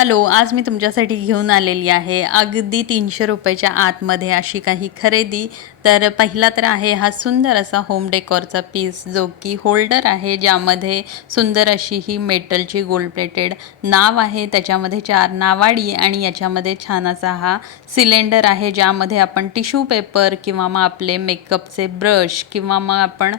Hello, आज मी तुमच्यासाठी घेऊन आलेली आहे अगदी 300 रुपयाच्या आतमध्ये अशी काही खरेदी। तर पहिला तर आहे हा सुंदर असा होम डेकोरचा पीस, जो की होल्डर आहे, ज्यामध्ये सुंदर अशी ही मेटलची गोल्ड प्लेटेड नाव आहे, त्याच्यामध्ये 4 नावाडी आणि याच्यामध्ये छान असा हा सिलेंडर आहे, ज्यामध्ये आपण टिश्यू पेपर किंवा मग आपले मेकअपचे ब्रश किंवा मग आपण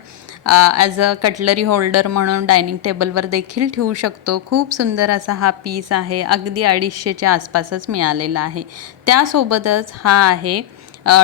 ॲज अ कटलरी होल्डर म्हणून डायनिंग टेबलवर देखील ठेवू शकतो। खूप सुंदर असा हा पीस आहे, अगदी 250च्या आसपासच मिळालेला आहे। त्यासोबतच हा आहे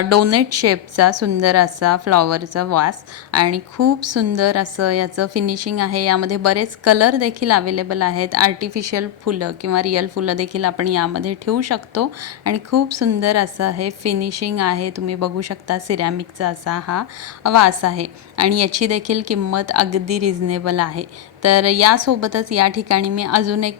डोनेट शेपचा सुंदर असा फ्लॉवरचा वास आणि खूप सुंदर असं याचं फिनिशिंग आहे। यामध्ये बरेच कलर देखील अवेलेबल आहेत, आर्टिफिशियल फुलं किंवा रिअल फुलं देखील आपण यामध्ये ठेवू शकतो आणि खूप सुंदर असं हे फिनिशिंग आहे। तुम्ही बघू शकता सिरॅमिकचा असा हा वास आहे आणि याची देखील किंमत अगदी रिझनेबल आहे। तर यासोबतच या ठिकाणी मी अजून एक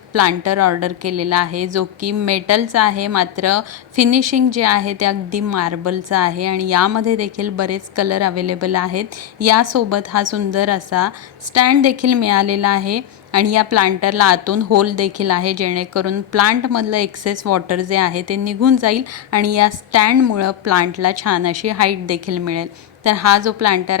प्लांटर ऑर्डर केलेला आहे, जो की मेटलचा आहे, मात्र फिनिशिंग जे आहे ते अगदी मार्बलचं आहे आणि यामध्ये देखील बरेच कलर अवेलेबल आहेत। यासोबत हा सुंदर असा स्टँड देखील मिळालेला आहे आणि या प्लांटरला आतून होल देखील आहे, जेणेकरून प्लांटमधलं एक्सेस वॉटर जे आहे ते निघून जाईल आणि या स्टँडमुळं प्लांटला छान अशी हाईट देखील मिळेल। तर हा जो प्लांटर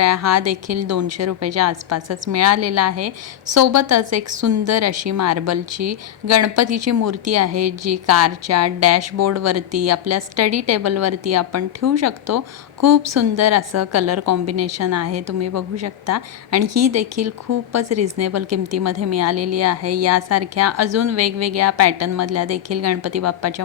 आहे हा देखील 200 रुपयाच्या आसपासच मिळालेला आहे। सोबतच एक सुंदर अशी मार्बलची गणपतीची मूर्ती आहे, जी कारच्या डॅशबोर्डवरती आपल्या स्टडी टेबलवरती आपण ठेवू शकतो। खूप सुंदर असं कलर कॉम्बिनेशन आहे, तुम्ही बघू शकता आणि ही देखील खूपच रिझनेबल किमतीमध्ये मिळालेली आहे। यासारख्या अजून वेगवेगळ्या पॅटर्नमधल्या देखील गणपती बाप्पाच्या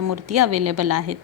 मूर्ती अवेलेबल आहेत।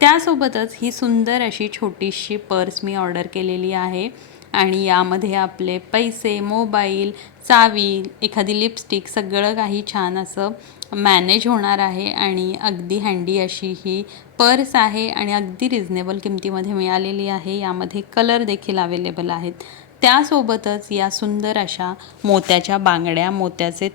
त्यासोबतच ही सुंदर अशी छोटीशी पर्स मी ऑर्डर केलेली आहे आणि यामध्ये आपले पैसे, मोबाईल, चावी, एखादी लिपस्टिक सगळं काही छान असं मॅनेज होणार आहे आणि अगदी हँडी अशी ही पर्स आहे आणि अगदी रिझनेबल किमतीमध्ये मिळालेली आहे। यामध्ये कलर देखील अवेलेबल आहेत। त्यासोबतच या सुंदर अशा मोत्याच्या बांगड्या, मोत्याचे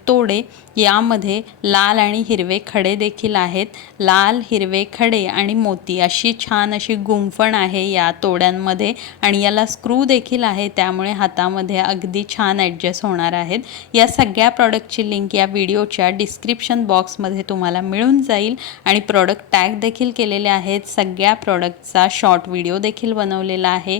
तोडे, यामध्ये लाल आणि हिरवे खडे देखील आहेत। लाल, हिरवे खडे आणि मोती अशी छान अशी गुंफण आहे या तोड्यांमध्ये आणि याला स्क्रू देखील आहे, त्यामुळे हातामध्ये अगदी छान ॲडजस्ट होणार आहेत। या सगळ्या प्रॉडक्टची लिंक या व्हिडिओच्या डिस्क्रिप्शन बॉक्समध्ये तुम्हाला मिळून जाईल आणि प्रॉडक्ट टॅग देखील केलेले आहेत। सगळ्या प्रॉडक्टचा शॉर्ट व्हिडिओ देखील बनवलेला आहे,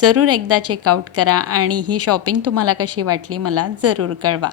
जरूर एकदा चेकआउट करा आणि ही शॉपिंग तुम्हाला कशी वाटली मला जरूर कळवा।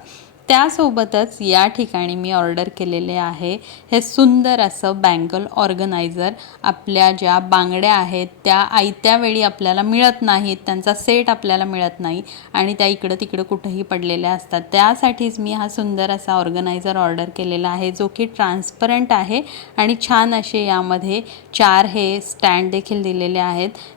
त्यासोबतच या ठिकाणी मी ऑर्डर केलेले आहे हे सुंदर असं बँगल ऑर्गनायझर। आपल्या ज्या बांगड्या आहेत त्या आयत्या वेळी आपल्याला मिळत नाहीत, त्यांचा सेट आपल्याला मिळत नाही आणि त्या इकडं तिकडं कुठंही पडलेल्या असतात, त्यासाठीच मी हा सुंदर असा ऑर्गनायझर ऑर्डर केलेला आहे, जो की ट्रान्सपरंट आहे आणि छान असे यामध्ये 4 हे स्टँड देखील दिलेले आहेत,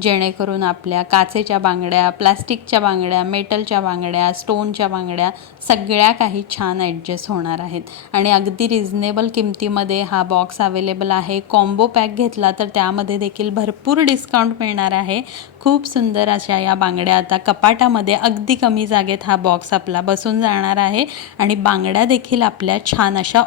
जेणेकरून आपल्या काचेच्या बांगड्या, प्लास्टिकच्या बांगड्या, मेटलच्या बांगड्या, स्टोनच्या बांगड्या सगळ्या काही छान ॲडजस्ट होणार आहेत आणि अगदी रिझनेबल किमतीमध्ये हा बॉक्स अवेलेबल आहे। कॉम्बो पॅक घेतला तर त्यामध्ये देखील भरपूर डिस्काउंट मिळणार आहे। खूप सुंदर अशा या बांगड्या आता कपाटामध्ये अगदी कमी जागेत हा बॉक्स आपला बसून जाणार आहे आणि बांगड्या देखील आपल्या छान अशा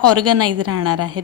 ऑर्गनाइज राहणार आहेत।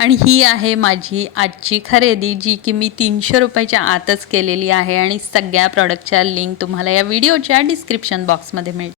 आणि ही आहे माझी आजची खरेदी, जी की मी 300 रुपयाच्या आतच केलेली आहे आणि सगळ्या प्रॉडक्टच्या लिंक तुम्हाला या व्हिडिओच्या डिस्क्रिप्शन बॉक्समध्ये मिळेल।